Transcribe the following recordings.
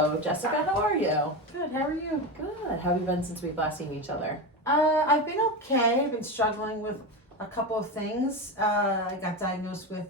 Hello, Jessica. How are you? Good, how are you? Good. How have you been since we've last seen each other? I've been okay. I've been struggling with a couple of things. I got diagnosed with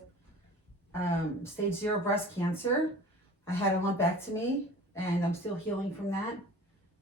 stage 0 breast cancer. I had a lumpectomy, and I'm still healing from that.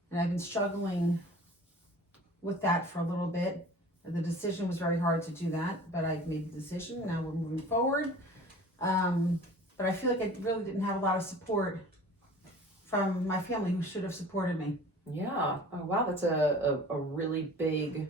And I've been struggling with that for a little bit. The decision was very hard to do that, but I've made the decision. Now we're moving forward. But I feel like I really didn't have a lot of support from my family who should have supported me. Yeah. Oh, wow. That's a really big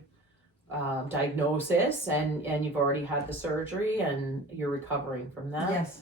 diagnosis, and you've already had the surgery, and you're recovering from that. Yes.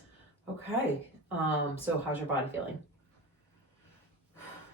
Okay. So how's your body feeling?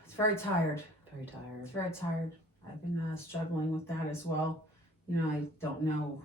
It's very tired. Very tired. It's very tired. I've been struggling with that as well. You know, I don't know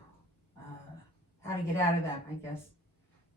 how to get out of that, I guess.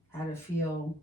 How to feel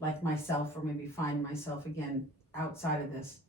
like myself, or maybe find myself again outside of this.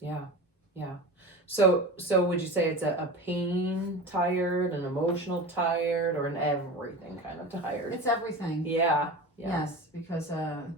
Yeah. So would you say it's a pain tired, an emotional tired, or an everything kind of tired? It's everything. Yeah. Yes, because I'm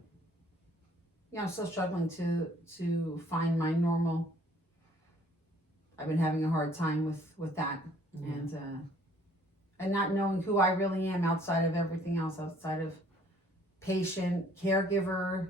still struggling to find my normal. I've been having a hard time with that, and not knowing who I really am outside of everything else, outside of patient, caregiver,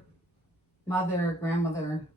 mother, grandmother.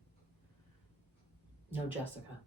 No Jessica.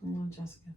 No, Jessica.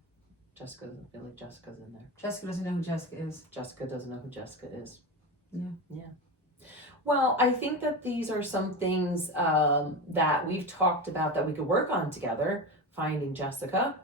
Jessica doesn't feel like Jessica's in there. Jessica doesn't know who Jessica is. Jessica doesn't know who Jessica is. Yeah. Well, I think that these are some things that we've talked about that we could work on together, finding Jessica.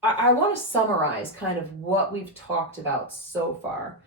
I want to summarize kind of what we've talked about so far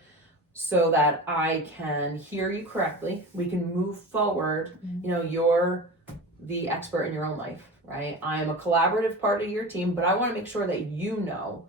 so that I can hear you correctly. We can move forward. Mm-hmm. You know, you're the expert in your own life, right? I'm a collaborative part of your team, but I want to make sure that you know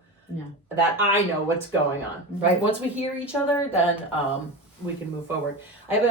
that I know what's going on, Mm-hmm. right? Once we hear each other, then we can move forward. I have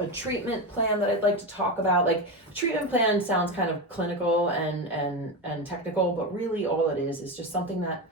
a treatment plan that I'd like to talk about. Like, treatment plan sounds kind of clinical and technical, but really all it is just something that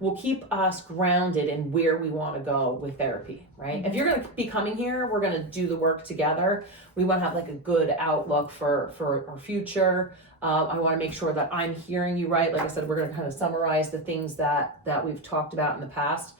will keep us grounded in where we want to go with therapy, right? Mm-hmm. If you're going to be coming here, we're going to do the work together. We want to have like a good outlook for our future. I want to make sure that I'm hearing you right. Like I said, we're going to kind of summarize the things that we've talked about in the past.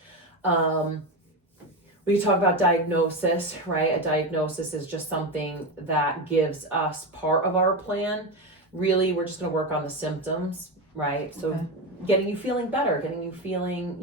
We can talk about diagnosis, right? A diagnosis is just something that gives us part of our plan. Really, we're just going to work on the symptoms, right? So Okay. getting you feeling better, getting you feeling,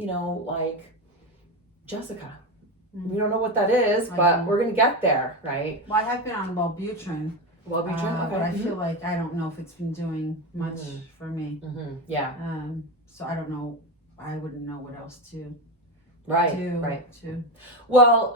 like Jessica. Mm-hmm. We don't know what that is, but we're going to get there, right? Well, I have been on Wellbutrin. Wellbutrin, okay. But I feel like I don't know if it's been doing much for me. Mm-hmm. Yeah. So I don't know. I wouldn't know what else to Right. do. Well,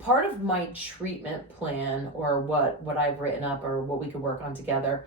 part of my treatment plan, or what I've written up, or what we could work on together,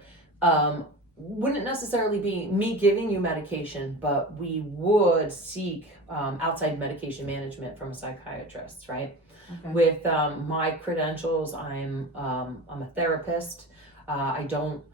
wouldn't necessarily be me giving you medication, but we would seek outside medication management from a psychiatrist, right? Okay. With my credentials, I'm a therapist. I don't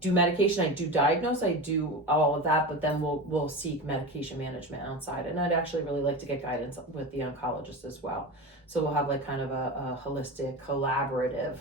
do medication. I do diagnose. I do all of that, but then we'll seek medication management outside. And I'd actually really like to get guidance with the oncologist as well. So we'll have like kind of a holistic, collaborative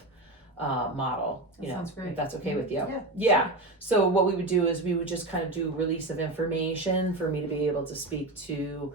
model. That sounds great. If that's okay with you. Yeah. So what we would do is we would just kind of do release of information for me to be able to speak to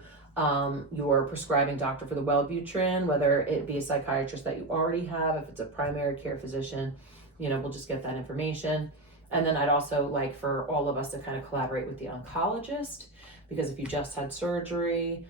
your prescribing doctor for the Wellbutrin, whether it be a psychiatrist that you already have, if it's a primary care physician, we'll just get that information. And then I'd also like for all of us to kind of collaborate with the oncologist, because if you just had surgery,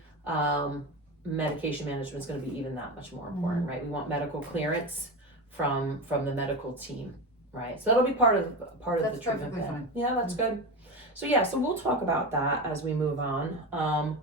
medication management is going to be even that much more important, right? We want medical clearance from the medical team, right? So that'll be part of That's the treatment perfectly plan. fine. Yeah, that's good. So so we'll talk about that as we move on.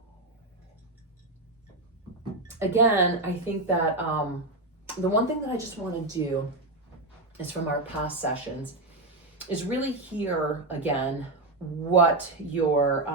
Again, I think that the one thing that I just want to do is, from our past sessions, is really hear again what your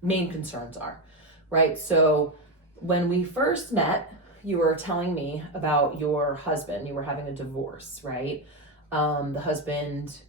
main concerns are, right? So when we first met, you were telling me about your husband. You were having a divorce, right? The husband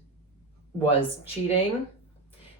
was cheating.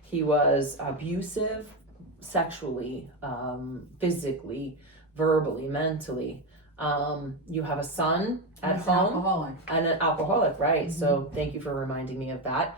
He was abusive, sexually, physically, verbally, mentally. You have a son at He's an home alcoholic. and an alcoholic, right? So thank you for reminding me of that.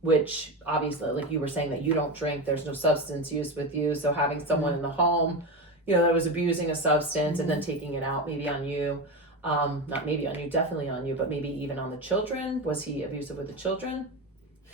Which obviously, like you were saying, that you don't drink, there's no substance use with you. So having someone in the home, that was abusing a substance and then taking it out maybe on you, not maybe on you, definitely on you, but maybe even on the children. Was he abusive with the children?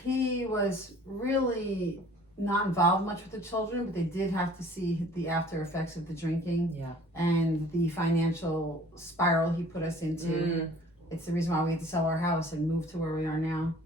He was really not involved much with the children, but they did have to see the after effects of the drinking and the financial spiral he put us into. It's the reason why we had to sell our house and move to where we are now.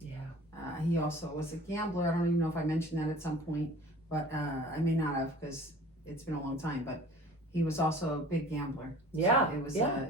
He also was a gambler. I don't even know if I mentioned that at some point, but I may not have, because it's been a long time. But he was also a big gambler. Yeah, so it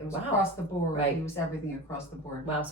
was wow. across the board. Right. He was everything across the board. Wow.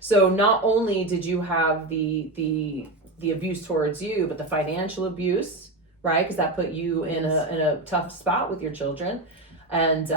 So not only did you have the abuse towards you, but the financial abuse, right? Because that put you in a tough spot with your children, and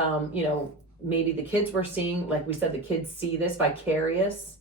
maybe the kids were seeing, like we said, the kids see this vicarious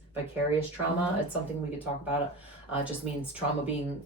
trauma. It's something we could talk about. Just means trauma being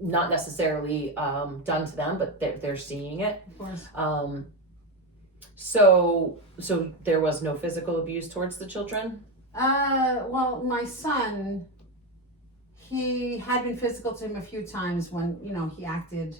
not necessarily done to them, but they're seeing it. Of course. So there was no physical abuse towards the children? Well, my son, he had been physical to him a few times when, he acted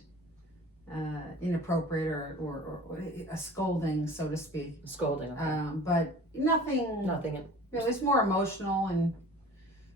inappropriate or a scolding, so to speak. Scolding, okay. But nothing. It was more emotional and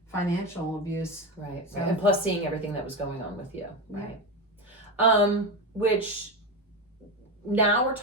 financial abuse. Right. So, and plus seeing everything that was going on with you, right? Which now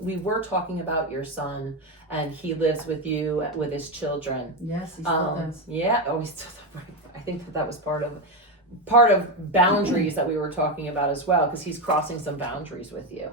we were talking about your son, and he lives with you with his children. Yes, he still does. Yeah. Oh, he still does. I think that was part of boundaries that we were talking about as well, because he's crossing some boundaries with you.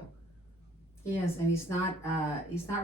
He is, and he's not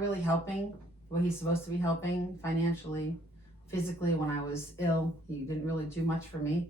really helping what he's supposed to be helping financially. Physically, when I was ill, he didn't really do much for me,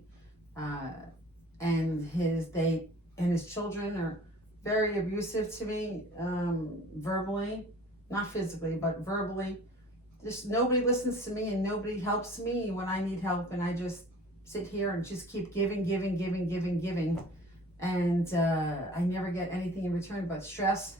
and his children are very abusive to me, verbally, not physically, but verbally. Just nobody listens to me and nobody helps me when I need help, and I just sit here and just keep giving, and I never get anything in return but stress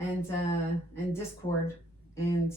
and discord, and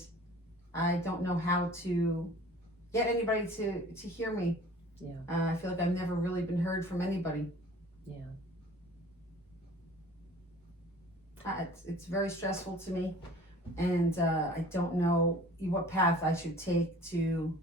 I don't know how to get anybody to hear me. I feel like I've never really been heard from anybody. It's very stressful to me, and I don't know what path I should take to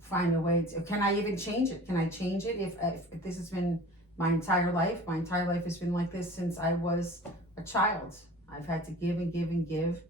find a way to. Can I even change it? Can I change it if this has been my entire life? My entire life has been like this since I was a child. I've had to give and give and give,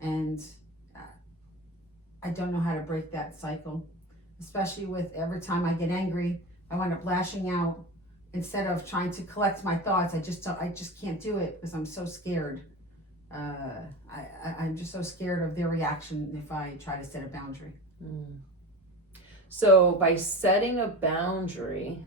and I don't know how to break that cycle, especially with every time I get angry, I wind up lashing out instead of trying to collect my thoughts. I just can't do it because I'm so scared. I'm just so scared of their reaction if I try to set a boundary. So by setting a boundary,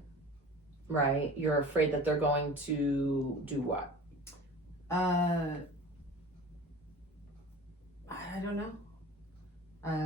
right, you're afraid that they're going to do what? I don't know.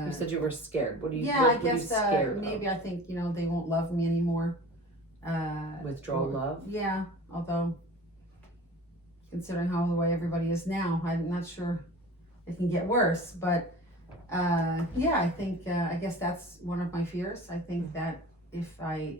You said you were scared. What do you? Yeah, what, I guess scared maybe of? I think they won't love me anymore. Withdraw love. Yeah, although considering how the way everybody is now, I'm not sure it can get worse. But yeah, I think I guess that's one of my fears. I think that if I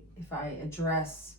address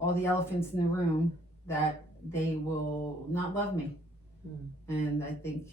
all the elephants in the room, that they will not love me, and I think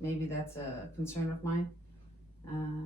maybe that's a concern of mine.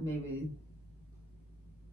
Maybe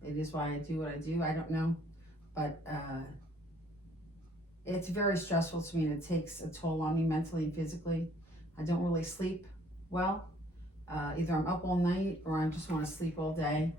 it is why I do what I do. I don't know, but it's very stressful to me, and it takes a toll on me mentally and physically. I don't really sleep well. Either I'm up all night or I just want to sleep all day.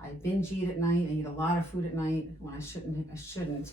I binge eat at night. I eat a lot of food at night when I shouldn't,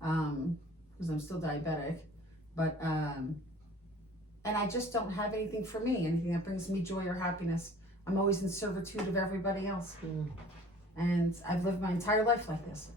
because I'm still diabetic. But and I just don't have anything for me, anything that brings me joy or happiness. I'm always in servitude of everybody else. And I've lived my entire life like this.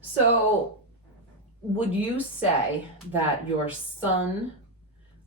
So would you say that your son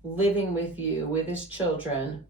living with you, with his children,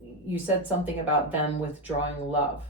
you said something about them withdrawing love,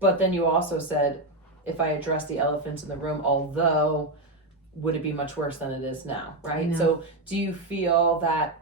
but then you also said, if I address the elephants in the room, although would it be much worse than it is now, I right? know. So do you feel that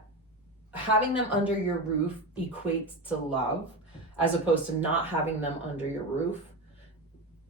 having them under your roof equates to love as opposed to not having them under your roof?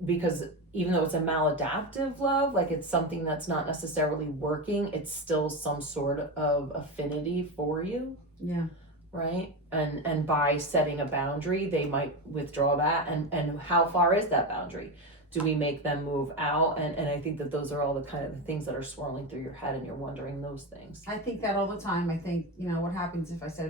Because even though it's a maladaptive love, like it's something that's not necessarily working, it's still some sort of affinity for you, Yeah. right? And by setting a boundary, they might withdraw that. And how far is that boundary? Do we make them move out? And I think that those are all the kind of the things that are swirling through your head, and you're wondering those things. I think that all the time. I think, what happens if I set a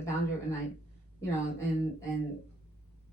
boundary and and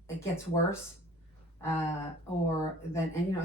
it gets worse, and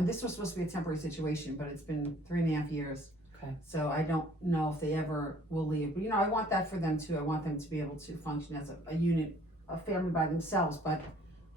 this was supposed to be a temporary situation, but it's been 3.5 years. Okay. So I don't know if they ever will leave. But I want that for them too. I want them to be able to function as a unit, a family by themselves. But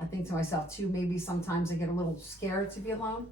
I think to myself too, maybe sometimes I get a little scared to be alone.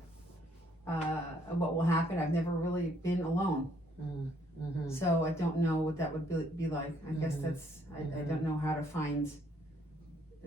Of what will happen. I've never really been alone. Mm-hmm. So I don't know what that would be like. I guess I don't know how to find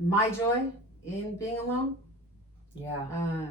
my joy in being alone. Yeah.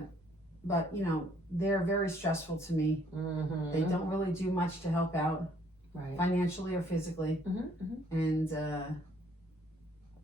But they're very stressful to me. Mm-hmm. They don't really do much to help out, right, financially or physically. Mm-hmm. And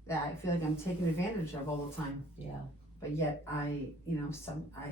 I feel like I'm taken advantage of all the time. Yeah. But yet I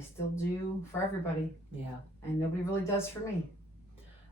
still do for everybody. Yeah. And nobody really does for me.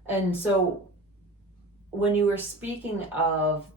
And so when you were speaking of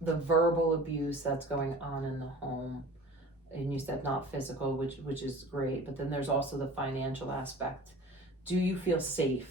the verbal abuse that's going on in the home, and you said not physical, which is great, but then there's also the financial aspect. Do you feel safe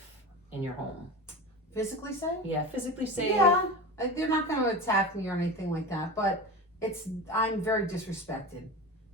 in your home? Physically safe? Yeah, physically safe. Yeah. They're not going to attack me or anything like that, but I'm very disrespected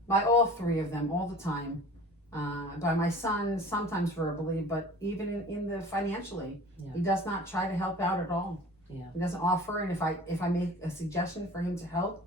by all three of them all the time. By my son, sometimes verbally, but even in the financially. Yeah. He does not try to help out at all. Yeah. He doesn't offer, and if I make a suggestion for him to help,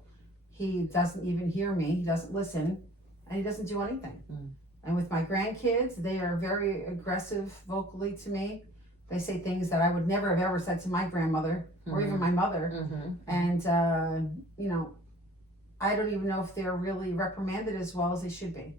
he doesn't even hear me. He doesn't listen, and he doesn't do anything. And with my grandkids, they are very aggressive vocally to me. They say things that I would never have ever said to my grandmother or even my mother. And I don't even know if they're really reprimanded as well as they should be.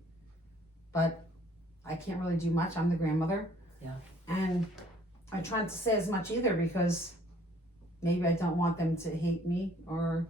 But I can't really do much. I'm the grandmother. Yeah. And I try not to say as much either, because maybe I don't want them to hate me or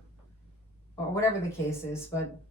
whatever the case is. But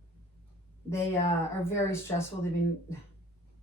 they are very stressful. They've been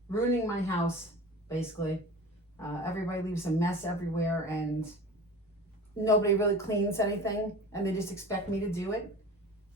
ruining my house, basically. Everybody leaves a mess everywhere, and nobody really cleans anything, and they just expect me to do it.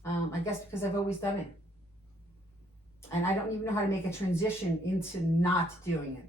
I guess because I've always done it. And I don't even know how to make a transition into not doing it,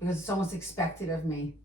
because it's almost expected of me.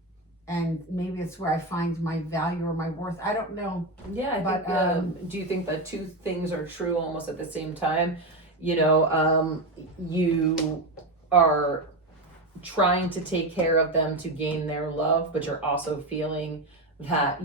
And maybe it's where I find my value or my worth. I don't know. Yeah, I But, think, do you think that two things are true almost at the same time? You are trying to take care of them to gain their love, but you're also feeling that,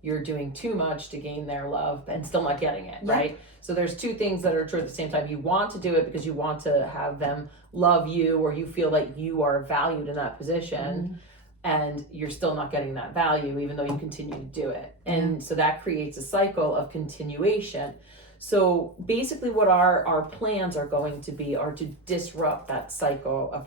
you're doing too much to gain their love and still not getting it, right? So there's two things that are true at the same time. You want to do it because you want to have them love you, or you feel like you are valued in that position, and you're still not getting that value even though you continue to do it. And so that creates a cycle of continuation. So basically what our plans are going to be are to disrupt that cycle of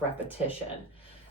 repetition.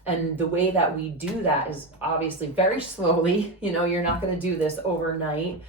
And the way that we do that is obviously very slowly. You're not going to do this overnight,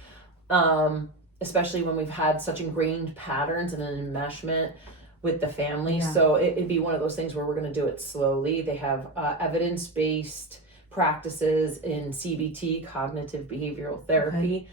especially when we've had such ingrained patterns and an enmeshment with the family. Yeah. So it'd be one of those things where we're going to do it slowly. They have evidence-based practices in CBT, cognitive behavioral therapy.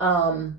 Okay.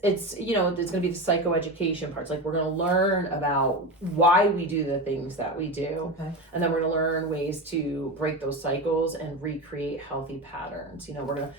It's going to be the psychoeducation parts. Like, we're going to learn about why we do the things that we do. Okay. And then we're going to learn ways to break those cycles and recreate healthy patterns. We're going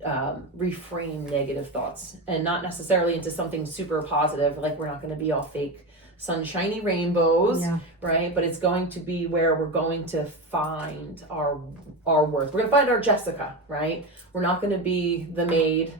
to reframe negative thoughts, and not necessarily into something super positive. Like, we're not going to be all fake sunshiny rainbows, right? But it's going to be where we're going to find our worth. We're going to find our Jessica, right? We're not going to be the maid.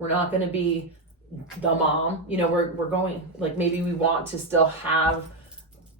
We're not going to be the mom. We're going, like, maybe we want to still have,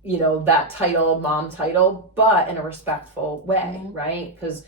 that title, mom title, but in a respectful way, right? Because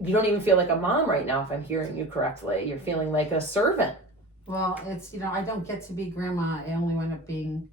you don't even feel like a mom right now, if I'm hearing you correctly. You're feeling like a servant. Well, it's, I don't get to be grandma. I only wind up being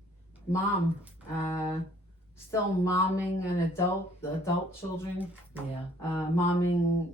mom. Still momming an adult children. Yeah. Momming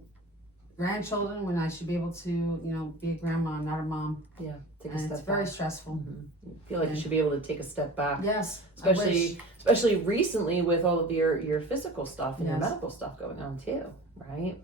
grandchildren when I should be able to, be a grandma, not a mom. Yeah, take a And step it's very back. stressful. You feel like you should be able to take a step back. Yes, I wish. Especially recently with all of your physical stuff and your Yes. medical stuff going on too, right?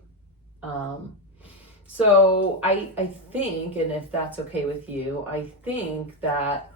So I think, and if that's okay with you, I think that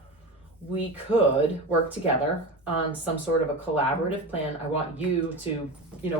we could work together on some sort of a collaborative plan. I want you to,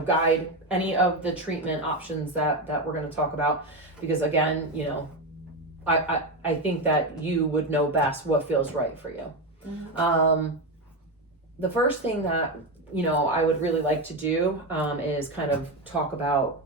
guide any of the treatment options that we're going to talk about, because again, I think that you would know best what feels right for you. Mhm. The first thing that I would really like to do is kind of talk about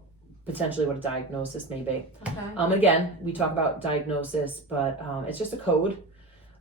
potentially what a diagnosis may be. Okay. Again, we talk about diagnosis, but it's just a code.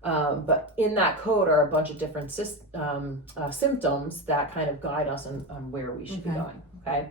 But in that code are a bunch of different symptoms that kind of guide us on where we should be Okay. going. Okay.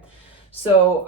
So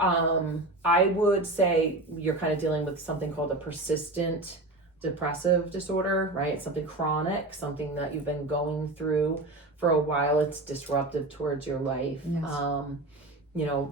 I would say you're kind of dealing with something called a persistent depressive disorder, right? It's something chronic, something that you've been going through for a while. It's disruptive towards your life. Yes.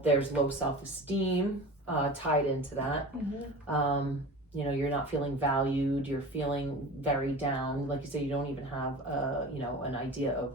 There's low self-esteem tied into that. Mhm. You're not feeling valued, you're feeling very down. Like you say, you don't even have an idea of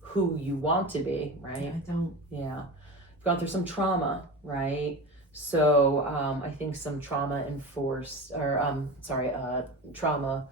who you want to be, right? I don't. Yeah. You've gone through some trauma, right? So I think some trauma enforced, or trauma,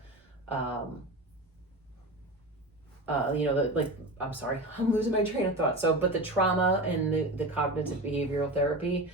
I'm sorry, I'm losing my train of thought. So, but the trauma and the cognitive behavioral therapy,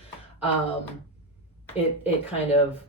it kind of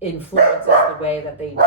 influences the way that they do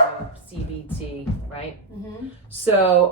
CBT, right? Mhm. So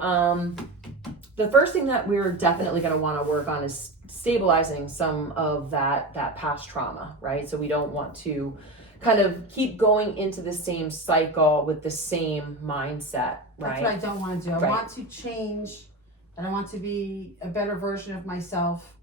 the first thing that we're definitely going to want to work on is stabilizing some of that past trauma, right? So we don't want to kind of keep going into the same cycle with the same mindset, right? That's what I don't want to do. I Right. want to change, and I want to be a better version of myself,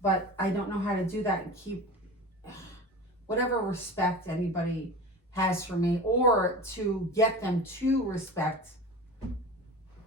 but I don't know how to do that and keep whatever respect anybody has for me, or to get them to respect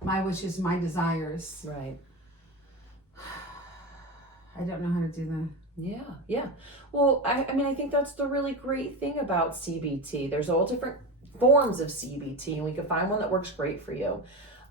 my wishes, my desires. Right. I don't know how to do that. Yeah. Well, I think that's the really great thing about CBT. There's all different forms of CBT, and we can find one that works great for you.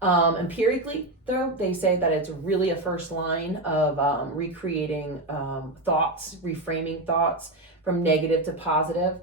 Empirically, though, they say that it's really a first line of recreating thoughts, reframing thoughts from negative to positive.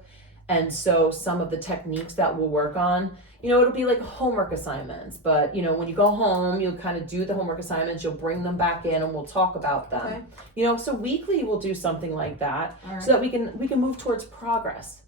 And so some of the techniques that we'll work on, it'll be like homework assignments, but when you go home, you'll kind of do the homework assignments, you'll bring them back in and we'll talk about them. Okay. So weekly we'll do something like that. All right. So that we can move towards progress.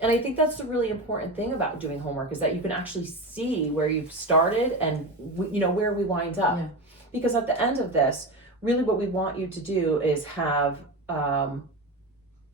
And I think that's the really important thing about doing homework, is that you can actually see where you've started and where we wind up. Yeah. Because at the end of this, really what we want you to do is have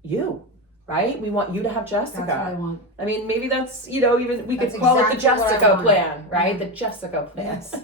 you. Right? We want you to have Jessica. That's what I want. I mean, maybe that's, even we could That's call it the exactly what I Jessica want. plan, right? Yeah. The Jessica plan. Yes.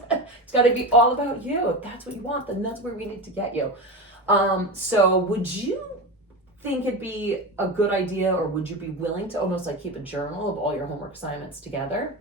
It's got to be all about you. If that's what you want, then that's where we need to get you. So would you think it'd be a good idea, or would you be willing to almost like keep a journal of all your homework assignments together?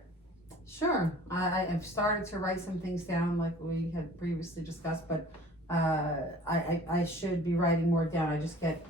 Sure. I've started to write some things down like we had previously discussed, but I should be writing more down. I just get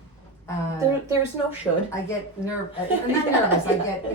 There's no should. I get I'm not nervous. I get,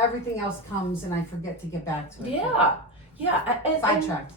everything else comes and I forget to get back to it. Yeah. Sidetracked.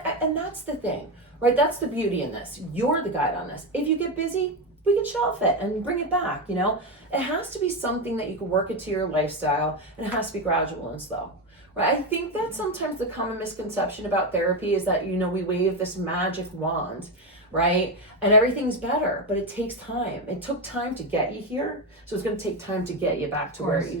And that's the thing, right? That's the beauty in this. You're the guide on this. If you get busy, we can shelf it and bring it back, It has to be something that you can work into your lifestyle, and it has to be gradual and slow. Right? I think that sometimes the common misconception about therapy is that, we wave this magic wand, right? And everything's better, but it takes time. It took time to get you here, so it's going to take time to get you back to where you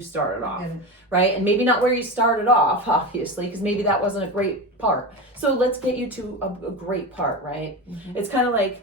started off, right? And maybe not where you started off, obviously, because maybe that wasn't a great part. So let's get you to a great part, right? Mm-hmm. It's kind of like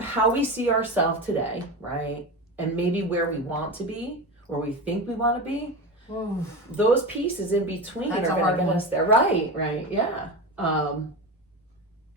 how we see ourselves today, right? And maybe where we want to be, or we think we want to be. Ooh. Those pieces in between That's are a going hard to get one. us there. Right, yeah.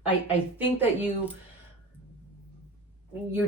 I think that you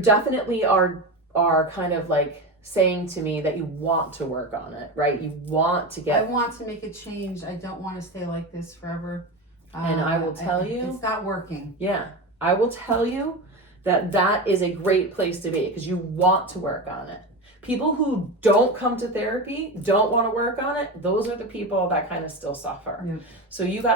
definitely are kind of like saying to me that you want to work on it, right? You want to I get, want to make a change. I don't want to stay like this forever. And I will tell you- it's not working. yeah, I will tell you that is a great place to be, because you want to work on it. People who don't come to therapy, don't want to work on it, those are the people that kind of still suffer. Yeah. So you got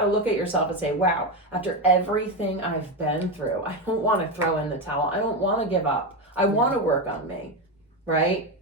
to look at yourself and say, wow, after everything I've been through, I don't want to throw in the towel. I don't want to give up. I want to work on me, right?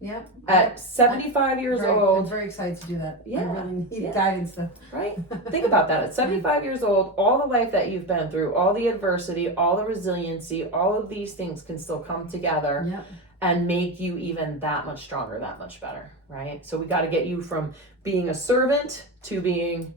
Yep. At 75 years I'm old, very excited to do that. I Yeah, really need yeah. guidance though. right? Think about that. At 75 years old, all the life that you've been through, all the adversity, all the resiliency, all of these things can still come together Yep. and make you even that much stronger, that much better, right? So we got to get you from being a servant to being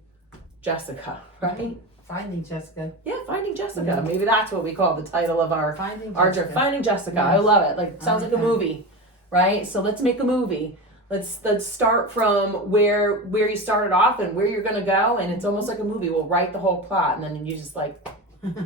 Jessica, right? Finding Jessica. Yeah, Finding Jessica. Yeah. Maybe that's what we call the title of our Finding trip. Jessica. Finding Jessica. I Yes. love it. Like, sounds like a Okay. movie, right? So let's make a movie. Let's start from where you started off and where you're gonna go, and it's almost like a movie. We'll write the whole plot, and then you just like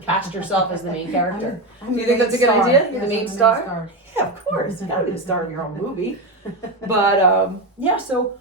cast yourself as the main character. I'm Do you the think that's a main good star. idea? You're the Yes, main I'm star? Yeah, of course. You gotta be the star of your own movie. But yeah, so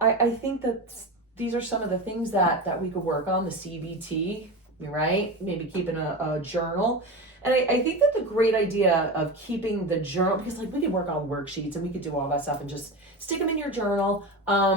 I think that these are some of the things that we could work on. The CBT, right? Maybe keeping a journal. And I think that the great idea of keeping the journal, because like we could work on worksheets and we could do all that stuff and just stick them in your journal,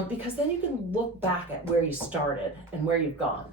because then you can look back at where you started and where you've gone.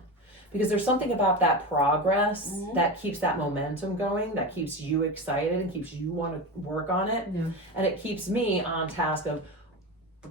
Because there's something about that progress that keeps that momentum going, that keeps you excited and keeps you want to work on it. Yeah. And it keeps me on task of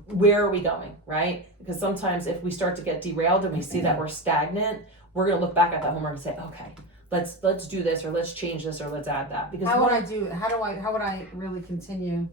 where are we going, right? Because sometimes if we start to get derailed and we see that we're stagnant, we're going to look back at that homework and say, okay, let's do this, or let's change this, or let's add that. Because How would I really continue?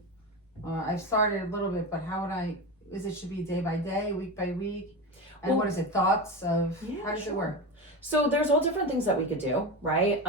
I've started a little bit, but how would I? It should be day by day, week by week, and Well, what is it? Thoughts of yeah, how does sure. it work? So there's all different things that we could do, right?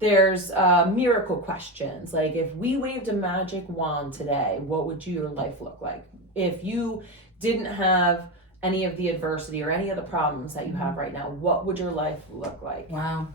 There's miracle questions. Like, if we waved a magic wand today, what would your life look like? If you didn't have any of the adversity or any of the problems that you have right now, what would your life look like? Wow,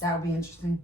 that would be interesting.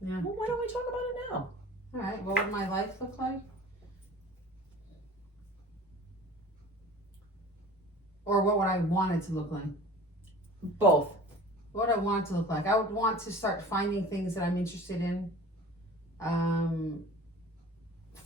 Yeah. Well, why don't we talk about it now? All right. What would my life look like? Or what would I want it to look like? Both. What I want it to look like. I would want to start finding things that I'm interested in.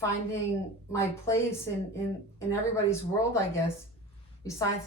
Finding my place in everybody's world, I guess, besides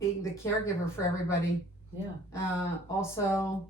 being the caregiver for everybody. Yeah. Also,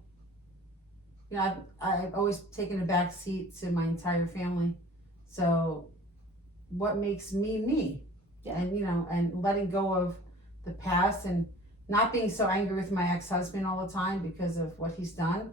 I've always taken a back seat to my entire family. So what makes me me? Yeah. And, and letting go of the past and not being so angry with my ex-husband all the time because of what he's done.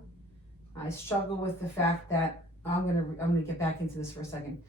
I struggle with the fact that I'm gonna get back into this for a second.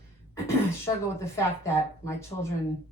Struggle with the fact that my children,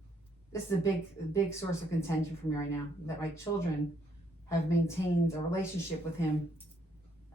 this is a big source of contention for me right now, that my children have maintained a relationship with him.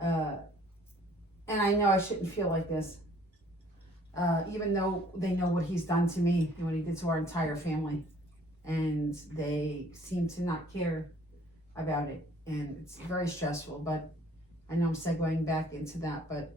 And I know I shouldn't feel like this, even though they know what he's done to me and what he did to our entire family. And they seem to not care about it. And it's very stressful, but I know I'm segueing back into that, but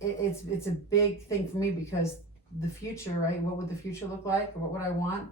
it's a big thing for me because the future, right? What would the future look like? Or what would I want?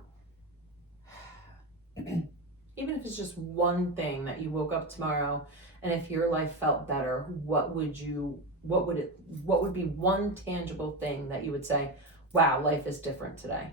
Even if it's just one thing that you woke up tomorrow, and if your life felt better, what would be one tangible thing that you would say, wow, life is different today?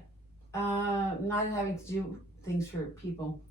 Not having to do things for people.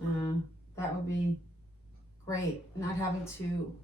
That would be great. Not having to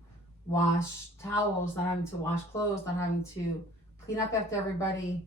wash towels, not having to wash clothes, not having to clean up after everybody.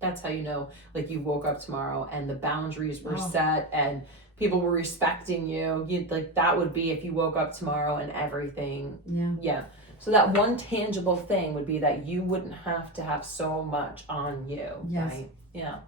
That's how you know, like, you woke up tomorrow and the boundaries were Oh. set and people were respecting you. That would be if you woke up tomorrow and everything. Yeah. So that one tangible thing would be that you wouldn't have to have so much on you. Yes. Right? Yeah.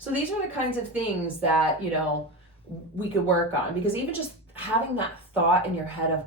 So these are the kinds of things that, we could work on, because even just having that thought in your head of,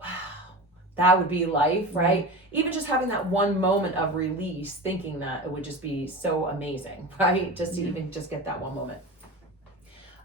wow, that would be life, right? Even just having that one moment of release, thinking that, it would just be so amazing, right? Just to even just get that one moment.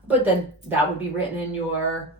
But then that would be written in your,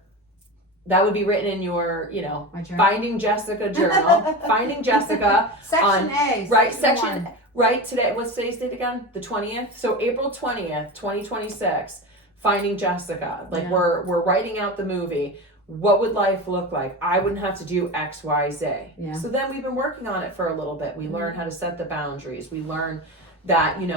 my journal. Finding Jessica journal. Finding Jessica. Section A. Right, section section, one. right, today, what's today's date again? The 20th? So April 20th, 2026, Finding Jessica. Like, Yeah. we're writing out the movie. what would life look like? I wouldn't have to do X, Y, Z. Yeah. So then we've been working on it for a little bit. We learn how to set the boundaries. We learn that,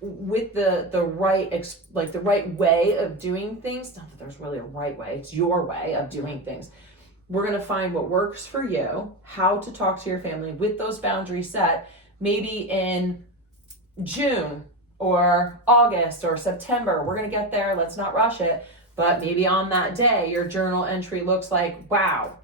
with the right the right way of doing things. Not that there's really a right way. It's your way of doing things. We're gonna find what works for you. How to talk to your family with those boundaries set. Maybe in June or August or September. We're gonna get there. Let's not rush it. But maybe on that day, your journal entry looks like, wow,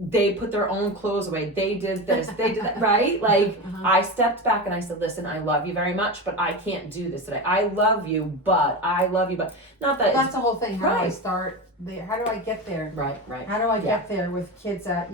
they put their own clothes away. They did this. They did that, right? Like, I stepped back and I said, listen, I love you very much, but I can't do this today. I love you, but not that. That's the whole thing. How do I Right. start there? How do I get there? Right. How do I get there with kids that,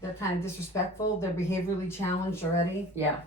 they're kind of disrespectful, they're behaviorally challenged already? Yeah.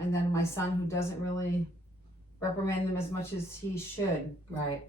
And then my son who doesn't really reprimand them as much as he should. Right.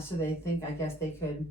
So they think, I guess they could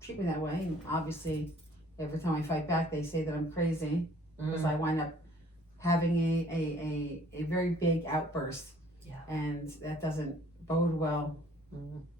treat me that way. And obviously, every time I fight back, they say that I'm crazy because I wind up having a very big outburst. Yeah. And that doesn't bode well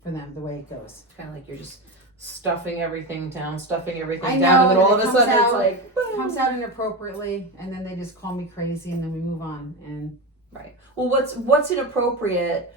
for them the way it goes. It's kind of like you're just stuffing everything down, I down, know, and then all and of it a comes sudden it's out- like, It comes out inappropriately, and then they just call me crazy, and then we move on. And right. Well, what's inappropriate?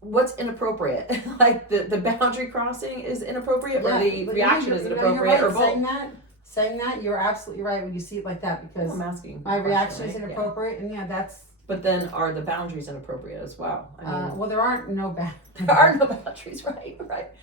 What's inappropriate? Like the boundary crossing is inappropriate, or the but reaction is you're inappropriate, right. or both? Saying that, you're absolutely right when you see it like that, because I'm asking. my a question, reaction is right? Yeah. inappropriate, and that's. But then are the boundaries inappropriate as well? I mean, Well, there aren't no boundaries. there are no boundaries, right.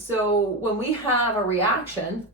So when we have a reaction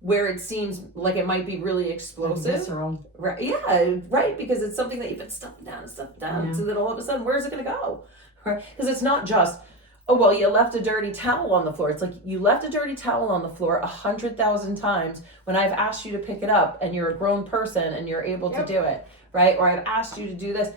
where it seems like it might be really explosive, Visceral. right? Yeah, right, because it's something that you've been stuffing down, Yeah. so that all of a sudden, where's it going to go? Right? Because it's not just, oh well, you left a dirty towel on the floor. It's like you left a dirty towel on the floor 100,000 times when I've asked you to pick it up, and you're a grown person and you're able to do it, right? Or I've asked you to do this,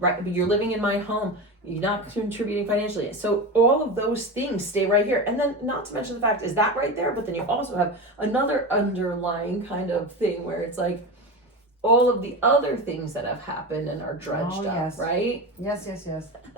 right? But you're living in my home. You're not contributing financially. So all of those things stay right here. And then not to mention the fact is that right there, but then you also have another underlying kind of thing where it's like all of the other things that have happened and are dredged up, Yes. right? Yes.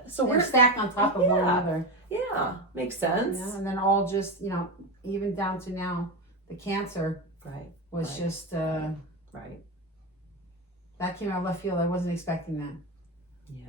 So They're we're, stacked on top of one Yeah. another. yeah, makes sense. And then all just, even down to now, the cancer Right, was Right. just, right. that came out of left field. I wasn't expecting that.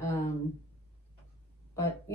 Yeah. But,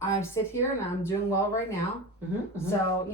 I sit here and I'm doing well right now. Mm-hmm. So,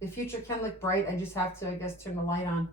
the future can look bright. I just have to, I guess, turn the light on.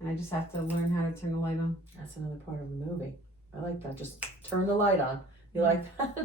And I just have to learn how to turn the light on. That's another part of a movie. I like that. Just turn the light on. You like that?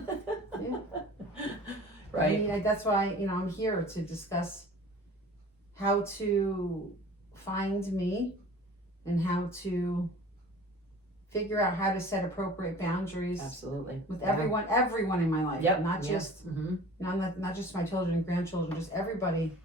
Yeah. Right. I mean, that's why, I'm here to discuss how to find me and how to figure out how to set appropriate boundaries Absolutely. with Yeah. everyone in my life. Yep. Not Yeah. just Mm-hmm. not just my children and grandchildren, just everybody.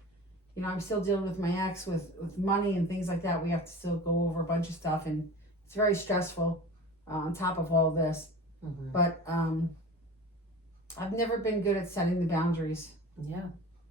I'm still dealing with my ex with money and things like that. We have to still go over a bunch of stuff, and it's very stressful on top of all this. Mm-hmm. But I've never been good at setting the boundaries.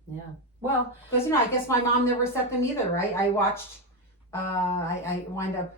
Yeah. Well, Because, I guess my mom never set them either, right? I watched, I wind up,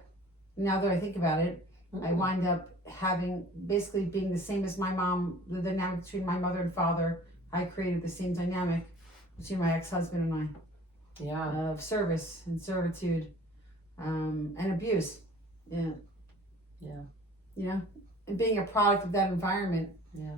now that I think about it, I wind up basically being the same as my mom, the dynamic between my mother and father. I created the same dynamic between my ex-husband and yeah. of service and servitude and abuse. Yeah. And being a product of that environment. Yeah.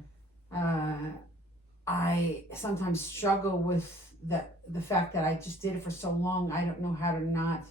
I sometimes struggle with the fact that I just did it for so long. I don't know how to not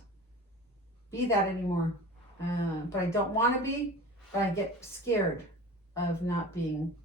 be that anymore. But I don't want to be. But I get scared of not being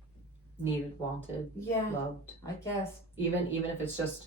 Needed, wanted, loved. I guess. Even if it's just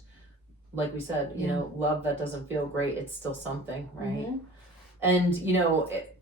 like we said, Yeah. love that doesn't feel great, it's still something, right? Mhm. And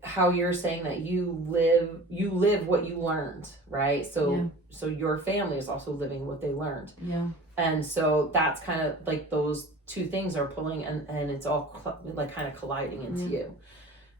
how you're saying that you live what you learned, right? So your family is also living what they learned. Yeah. And so that's kind of like those two things are pulling and it's all kind of colliding into you.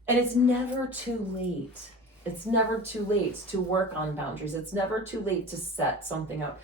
And it's never too late. It's never too late to work on boundaries. It's never too late to set something up.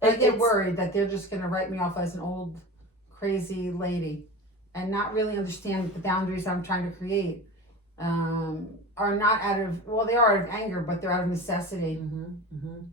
I get worried that they're just going to write me off as an old, crazy lady and not really understand that the boundaries I'm trying to create are not they are out of anger, but they're out of necessity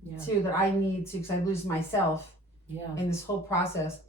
Yeah. too, that I need to, because I lose myself Yeah. in this whole process.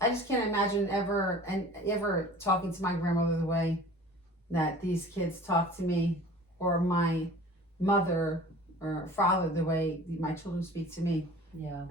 I just can't imagine ever talking to my grandmother the way that these kids talk to me, or my mother or father the way my children speak to me. Yeah.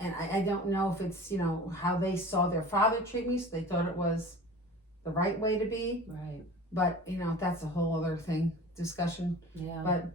And I don't know if it's, how they saw their father treat me, so they thought it was the right way to be. Right. But, that's a whole other discussion. Yeah. But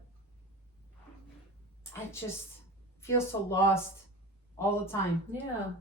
I just feel so lost all the time. Yeah.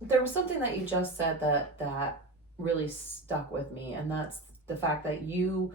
There was something that you just said that really stuck with me, and that's the fact that you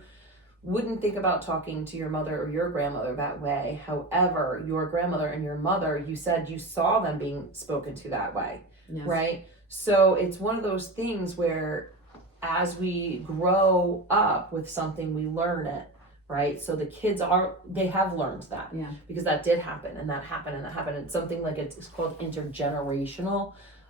wouldn't think about talking to your mother or your grandmother that way. However, your grandmother and your mother, you said you saw them being spoken to that way. Yes. Right? So it's one of those things where as we grow up with something, we learn it. Right? So the kids they have learned that. Yeah. Because that did happen, and that happened, and that happened. It's something like it's called intergenerational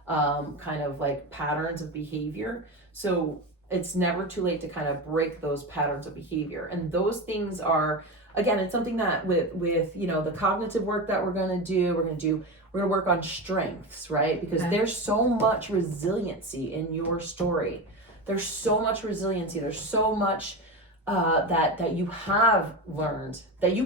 kind of like patterns of behavior. So it's never too late to kind of break those patterns of behavior. And those things are, again, it's something that with the cognitive work that we're going to work on strengths, right? Because there's so much resiliency in your story. There's so much resiliency. There's so much that you have learned that you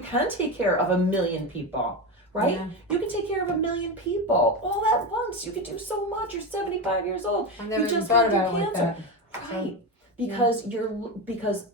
can take care of 1 million people. Right? Yeah. You can take care of 1 million people all at once. You can do so much. You're 75 years old. I've never you just thought got about cancer. Like that. Right. Because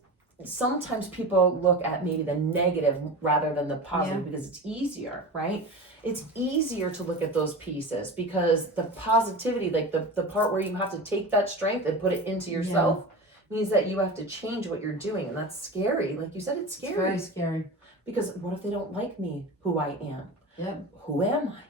sometimes people look at maybe the negative rather than the positive because it's easier, right? It's easier to look at those pieces because the positivity, like the part where you have to take that strength and put it into yourself means that you have to change what you're doing. And that's scary. Like you said, it's scary. It's very scary. Because what if they don't like me, who I am? Yep. Who am I?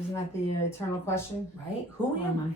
Isn't that the eternal question? Right? Who am I?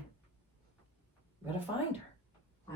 You gotta find her.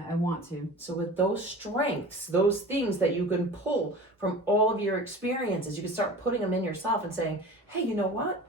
I want to. So with those strengths, those things that you can pull from all of your experiences, you can start putting them in yourself and saying, hey, you know what?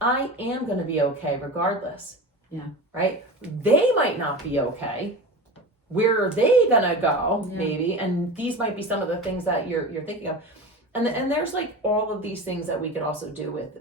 I am gonna be okay regardless. Yeah. Right? They might not be okay. Where are they gonna go? Maybe. And these might be some of the things that you're thinking of. And there's like all of these things that we could also do with,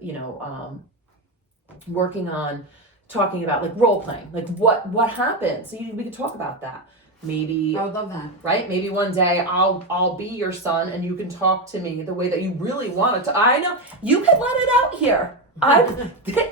working on talking about like role playing, like what happens. So we could talk about that. Maybe I would love that. Right? Maybe one day I'll be your son and you can talk to me the way that you really want it to. I know you can let it out here.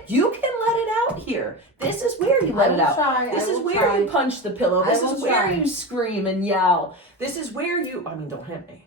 You can let it out here. This is where you let it out. This is where you punch the pillow. This is where you scream and yell. This is where don't hit me.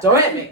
Don't hit me.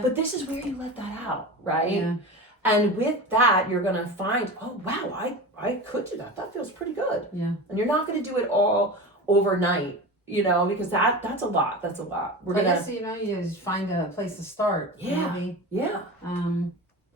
But this is where you let that out, right? Yeah. And with that, you're going to find, oh, wow, I could do that. That feels pretty good. Yeah. And you're not going to do it all overnight, because that's a lot. That's a lot. I guess, you just find a place to start. Yeah. Maybe. Yeah. And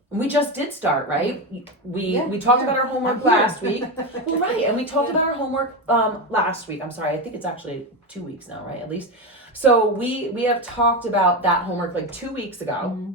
we just did start, right? We talked about our homework I'm last week. Well, right. And we talked about our homework last week. I'm sorry. I think it's actually 2 weeks now, right? At least. So we have talked about that homework like 2 weeks ago. Mm-hmm.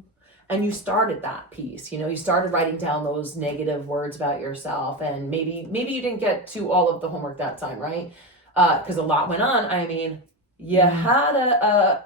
And you started that piece, you started writing down those negative words about yourself, and maybe you didn't get to all of the homework that time, right? Because a lot went on. I mean, you had a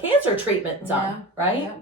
cancer treatment done, right? Yeah.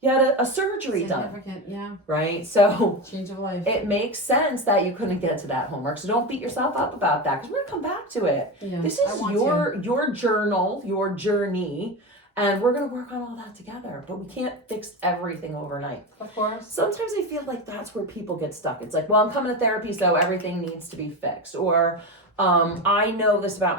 You had a surgery done, yeah. Right? So change of life. It makes sense that you couldn't get to that homework. So don't beat yourself up about that, because we're gonna come back to it. Yeah, this is your journal, your journey. And we're going to work on all that together, but we can't fix everything overnight. Of course. Sometimes I feel like that's where people get stuck. It's like, well, I'm coming to therapy, so everything needs to be fixed. Or I know this about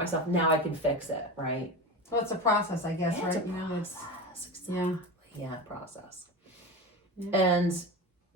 myself, now I can fix it, right? Well, it's a process, I guess, right? It's a process, exactly. Yeah, process. Yeah. And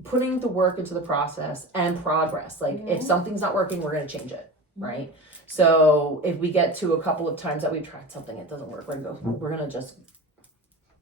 putting the work into the process and progress. Like, if something's not working, we're going to change it, right? So if we get to a couple of times that we've tried something, it doesn't work, we're gonna just,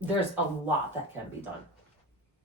there's a lot that can be done.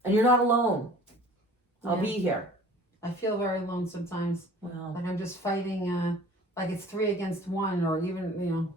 And you're not alone. I'll be here. I feel very alone sometimes. Well, like I'm just fighting, like it's 3 against 1, or even,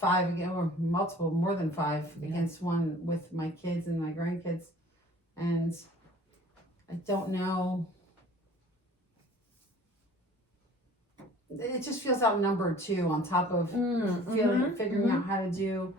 5 again, or multiple, more than 5 against 1 with my kids and my grandkids. And I don't know. It just feels outnumbered too, on top of figuring out how to do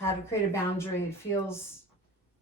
how to create a boundary. It feels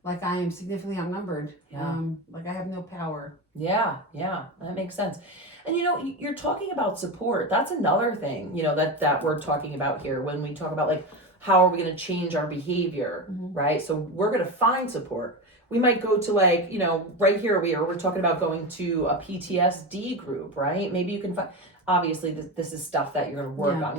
like I am significantly outnumbered. Yeah. Like I have no power. Yeah, that makes sense. And you're talking about support. That's another thing, that we're talking about here when we talk about like how are we going to change our behavior, right? So we're going to find support. We might go to like, right here we're talking about going to a PTSD group, right? Maybe you can find, obviously this is stuff that you're going to work on.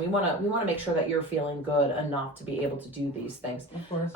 We want to make sure that you're feeling good enough to be able to do these things. Of course.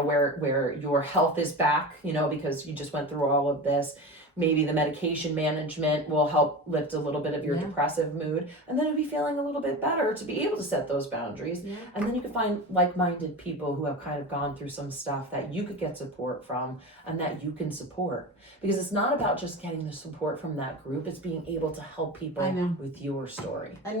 Where your health is back, because you just went through all of this. Maybe the medication management will help lift a little bit of your depressive mood, and then you'll be feeling a little bit better to be able to set those boundaries. Yeah. And then you can find like-minded people who have kind of gone through some stuff that you could get support from and that you can support. Because it's not about just getting the support from that group, it's being able to help people with your story. And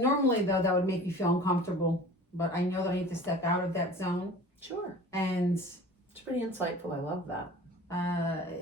normally, though, that would make me feel uncomfortable, but I know that I need to step out of that zone. Sure. And it's pretty insightful. I love that.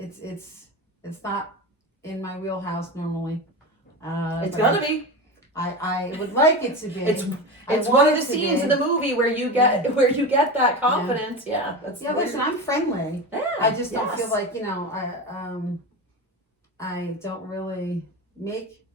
It's not in my wheelhouse normally. It's gonna be. I would like it to be. It's one of the scenes in the movie where you get that confidence. Yeah, that's listen, I'm friendly. Yeah, I just don't feel like I don't really make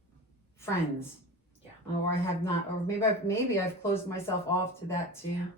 friends. Yeah. Or I have not, or maybe I've closed myself off to that too.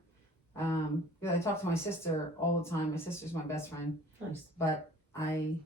Because I talk to my sister all the time. My sister's my best friend. Nice. But I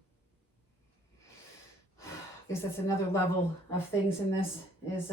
guess that's another level of things in this is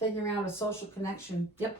figuring out a social connection. Yep.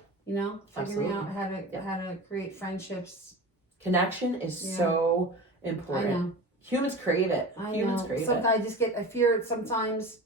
Figuring out how to create friendships. Connection is so important. I know. Humans crave it. Humans crave it. Sometimes I fear it sometimes.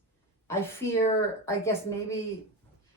I fear, I guess maybe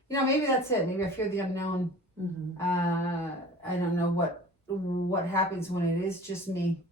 that's it. Maybe I fear the unknown. Mm-hmm. I don't know what happens when it is just me.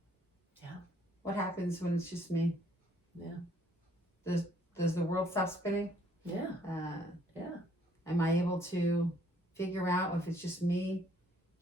Yeah. What happens when it's just me? Yeah. Does the world stop spinning? Yeah. Am I able to figure out if it's just me,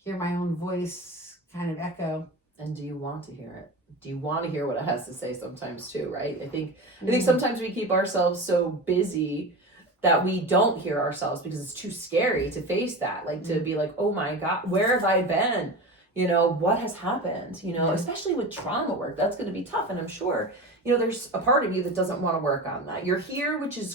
hear my own voice kind of echo? And do you want to hear it? Do you want to hear what it has to say sometimes too, right? I think sometimes we keep ourselves so busy that we don't hear ourselves because it's too scary to face that. Like to be like, oh my God, where have I been? What has happened? Especially with trauma work, that's going to be tough. And I'm sure, there's a part of you that doesn't want to work on that. You're here, which is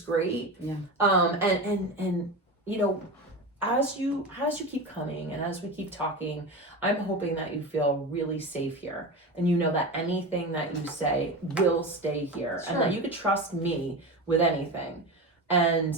great. Yeah. And as you keep coming and as we keep talking, I'm hoping that you feel really safe here and that anything that you say will stay here. Sure. And that you could trust me with anything. And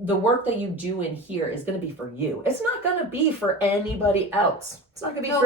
the work that you do in here is going to be for you. It's not going to be for anybody else. It's not going to be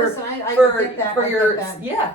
for your yeah.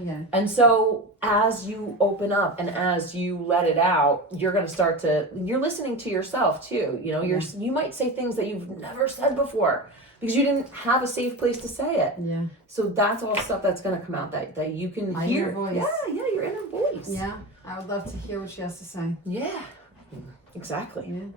Okay. And so as you open up and as you let it out, you're going to you're listening to yourself too. You might say things that you've never said before because you didn't have a safe place to say it. Yeah. So that's all stuff that's going to come out that you can My hear. Inner voice. Yeah, your inner voice. Yeah. I would love to hear what she has to say. Yeah. Exactly. Yeah.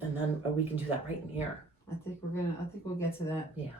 And then we can do that right in here. I think we'll get to that. Yeah.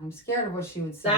I'm scared of what she would say.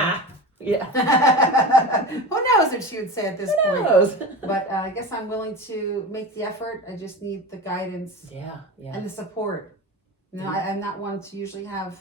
Yeah. Who knows what she would say at this point? Who knows? But I guess I'm willing to make the effort. I just need the guidance and the support. I'm not one to usually have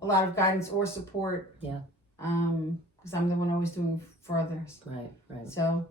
a lot of guidance or support. Yeah. Because I'm the one always doing for others. Right. So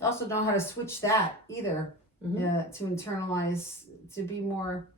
I also don't know how to switch that either. Mm-hmm. To internalize, to be more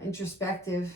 introspective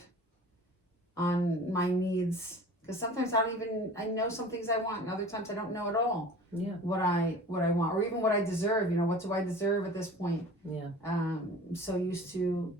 on my needs. Because sometimes I know some things I want, and other times I don't know at all. Yeah. What I want, or even what I deserve. What do I deserve at this point? Yeah. I'm so used to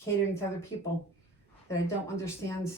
catering to other people that I don't understand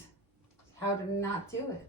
how to not do it.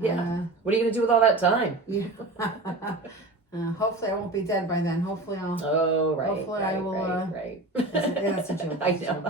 Yeah. What are you gonna do with all that time? Yeah. Hopefully I won't be dead by then. Hopefully I'll. Oh, right. Hopefully I will. Right. That's a joke. I know.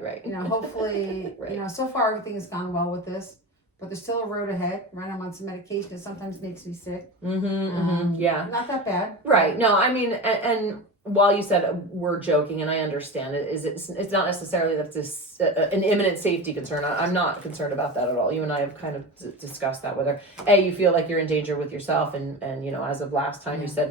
Right. Hopefully, Right. So far everything has gone well with this, but there's still a road ahead. Right, I'm on some medication that sometimes makes me sick. Yeah. Not that bad. Right. No, I mean, and while you said we're joking, and I understand it, it's not necessarily that it's an imminent safety concern. I'm not concerned about that at all. You and I have kind of discussed that, whether you feel like you're in danger with yourself, and as of last time you said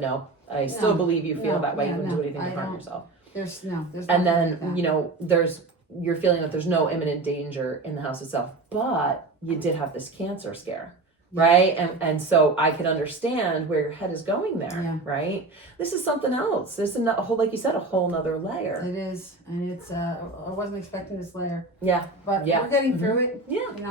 no. I still believe you feel that way. You wouldn't do anything to harm yourself. There's and then like there's you're feeling that there's no imminent danger in the house itself, but you did have this cancer scare. Right. And so I can understand where your head is going there. Yeah. Right. This is something else. This is a whole, like you said, a whole nother layer. It is. And it's, I wasn't expecting this layer. Yeah. But Yeah. we're getting through it. Yeah. You know,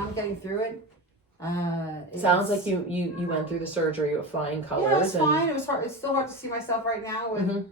I'm getting through it. Sounds like you went through the surgery with flying colors. Yeah, it was fine. It was hard. It's still hard to see myself right now with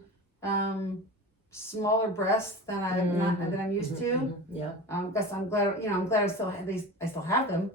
smaller breasts than I'm used to. Yeah. Because I'm glad. I'm glad I still have them.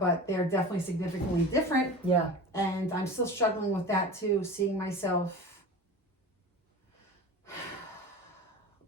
But they're definitely significantly different. Yeah. And I'm still struggling with that too. Seeing myself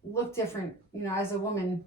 look different. As a woman,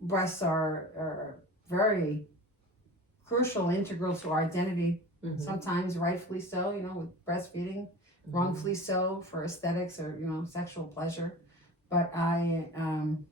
breasts are very crucial, integral to our identity. Sometimes rightfully so, with breastfeeding, wrongfully so for aesthetics or, sexual pleasure. But I'm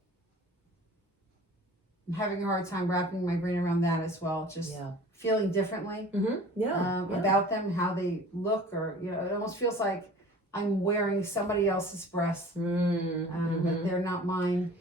having a hard time wrapping my brain around that as well. Just feeling differently about them, how they look, or, it almost feels like I'm wearing somebody else's breasts, but they're not mine.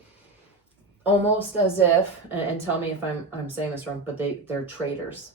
Almost as if, and tell me if I'm saying this wrong, but they're traitors,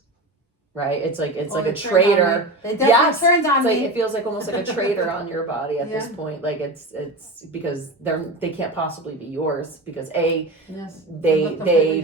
right? It's like a traitor. They definitely turned on me. It feels like almost like a traitor on your body at this point. Like it's because they can't possibly be yours because they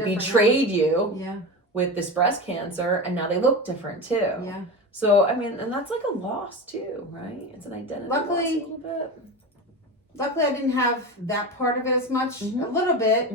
betrayed you with this breast cancer, and now they look different too. Yeah. So I mean, and that's like a loss too, right? It's an identity loss a little bit. Luckily, I didn't have that part of it as much. A little bit.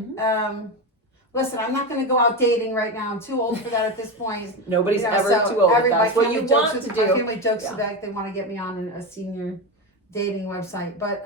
Listen, I'm not going to go out dating right now. I'm too old for that at this point. Nobody's ever too old. That's what you want to do. My family jokes that they want to get me on a senior dating website. But,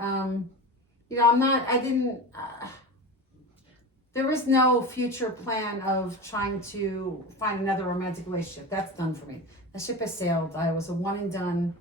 there is no future plan of trying to find another romantic relationship. That's done for me. The ship has sailed. I was a one and done.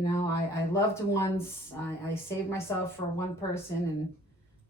I loved once. I saved myself for one person, and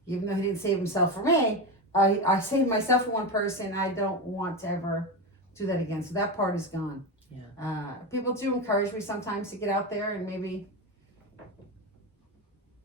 even though he didn't save himself for me, I saved myself for one person. I don't want to ever do that again. So that part is gone. Yeah. People do encourage me sometimes to get out there and maybe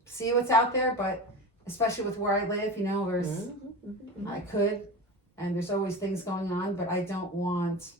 see what's out there, but especially with where I live, there's I could, and there's always things going on, but I don't want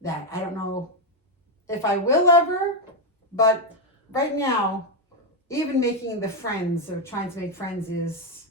that. I don't know if I will ever. But right now, even making the friends or trying to make friends is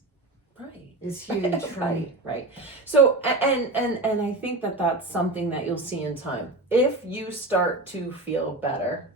huge for me. Right. So and I think that's something that you'll see in time. If you start to feel better,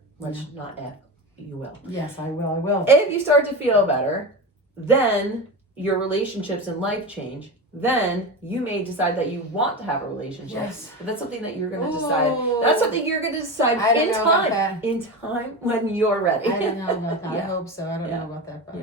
you will. Yes, I will. If you start to feel better, then your relationships and life change. Then you may decide that you want to have a relationship. Yes. But that's something that you're going to decide. That's something you're going to decide in time when you're ready. I don't know about that. I hope so. I don't know about that, but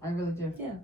I really do. Yeah.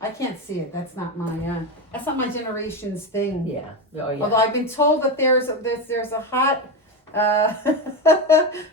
I can't see it. That's not my generation's thing. Yeah. Oh, yeah. Although I've been told that there's a hot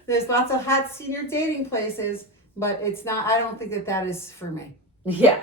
there's lots of hot senior dating places, but it's not. I don't think that is for me. Yeah.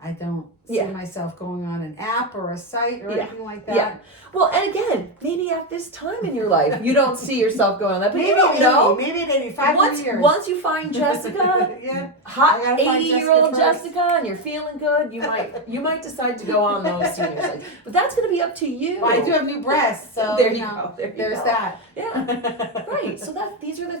I don't see myself going on an app or a site or anything like that. Yeah. Well, and again, maybe at this time in your life, you don't see yourself going on that, but maybe you don't know. Maybe at 85 years. Once you find Jessica, hot 80-year-old Jessica, and you're feeling good, you might decide to go on those senior sites. But that's going to be up to you. Well, I do have new breasts, so there you go. There's that. Yeah. Right. So these are the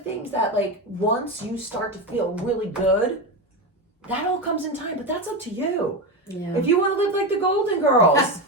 things that, like, once you start to feel really good, that all comes in time, but that's up to you. Yeah. If you want to live like the Golden Girls,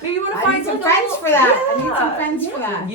maybe you want to find some friends for that. I need some friends for that.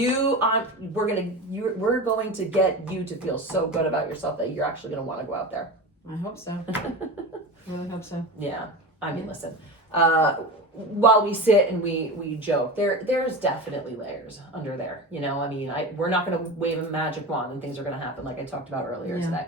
We're going to get you to feel so good about yourself that you're actually going to want to go out there. I hope so. I really hope so. Yeah. I mean, listen. While we sit and we joke, there's definitely layers under there. We're not going to wave a magic wand and things are going to happen like I talked about earlier today.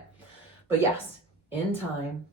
But yes, in time,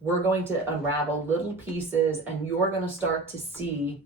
we're going to unravel little pieces and you're going to start to see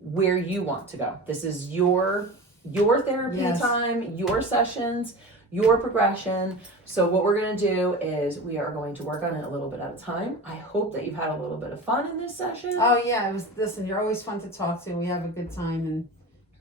where you want to go. This is your therapy time, your sessions, your progression. So what we're going to do is we are going to work on it a little bit at a time. I hope that you've had a little bit of fun in this session. Oh yeah, listen, you're always fun to talk to. We have a good time,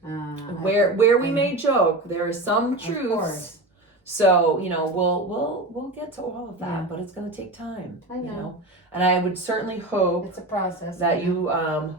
and where we may joke, there is some truth So, you know, we'll get to all of that, Yeah. but it's going to take time. I know. You know, and I would certainly hope It's a process. that you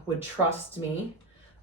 would trust me,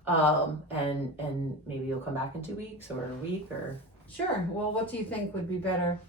and maybe you'll come back in 2 weeks or a week or. Sure. Well, what do you think would be better?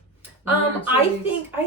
1 or 2 I weeks?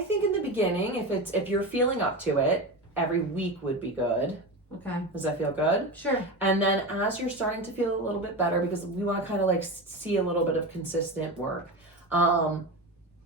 think in the beginning, if you're feeling up to it, every week would be good. Okay. Does that feel good? Sure. And then as you're starting to feel a little bit better, because we want to kind of like see a little bit of consistent work,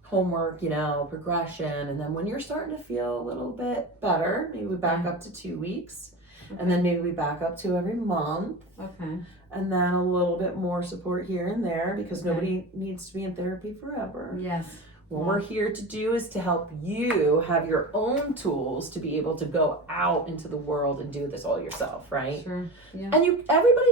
homework, you know, progression, and then when you're starting to feel a little bit better, maybe we back up to 2 weeks, and then maybe we back up to every month. Okay. And then a little bit more support here and there, because Okay. nobody needs to be in therapy forever. Yes. What we're here to do is to help you have your own tools to be able to go out into the world and do this all yourself, right? Sure. Yeah. And everybody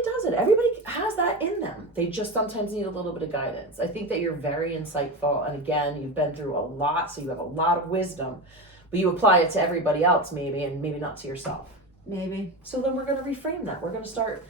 does it. Everybody has that in them. They just sometimes need a little bit of guidance. I think that you're very insightful, and again, you've been through a lot, so you have a lot of wisdom, but you apply it to everybody else maybe, and maybe not to yourself. Maybe. So then we're going to reframe that. We're going to start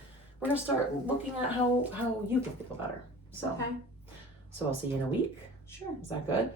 looking at how you can feel better. So Okay. so I'll see you in a week. Sure. Is that good?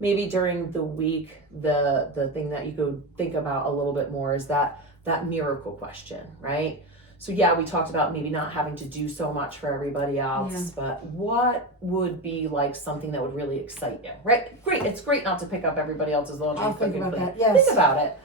Maybe during the week, the thing that you could think about a little bit more is that miracle question, right? So yeah, we talked about maybe not having to do so much for everybody else, but what would be like something that would really excite you, right? Great, it's great not to pick up everybody else's laundry. I'll cook think and about clean. that. Yes. Think about it.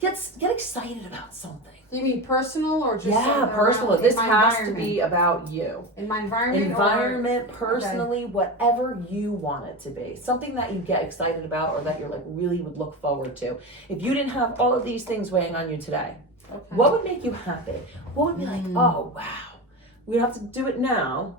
Get excited about something. Do you mean personal or just Yeah, around personal. in This my has to environment? be about you. In my environment. Environment, personally, whatever you want it to be. Something that you get excited about or that you're like really would look forward to. If you didn't have all of these things weighing on you today, Okay. what would make you happy? What would be like, oh wow, we don't have to do it now,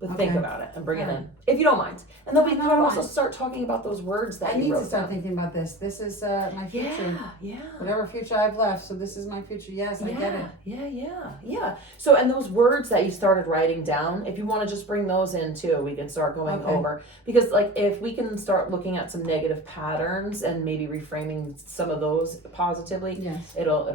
but think Okay. about it and bring it All in, if you don't mind. And then we No, can no, also fine. start talking about those words that I you need wrote to start down. thinking about this. This is my future. Yeah. Whatever future I've left, so this is my future. Yes, I get it. Yeah. So, and those words that you started writing down, if you want to just bring those in too, we can start going Okay. over. Because, like, if we can start looking at some negative patterns and maybe reframing some of those positively, Yes. it'll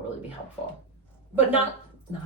really be helpful. But not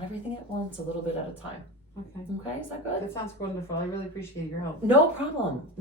everything at once, a little bit at a time. Okay. Okay, is that good? That sounds wonderful. I really appreciate your help. No problem.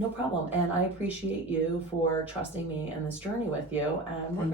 And I appreciate you for trusting me in this journey with you. And we're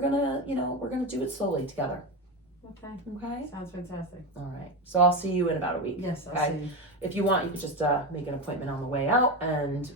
gonna do it slowly together. Okay. Okay. Sounds fantastic. All right. So I'll see you in about a week. Yes, I'll Okay. see you. If you want, you could just make an appointment on the way out, and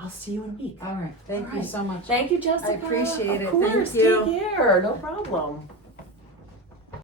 I'll see you in a week. All right. Thank All you right. so much. Thank you, Jessica. I appreciate it. Of course. Thank you. Take care. No problem.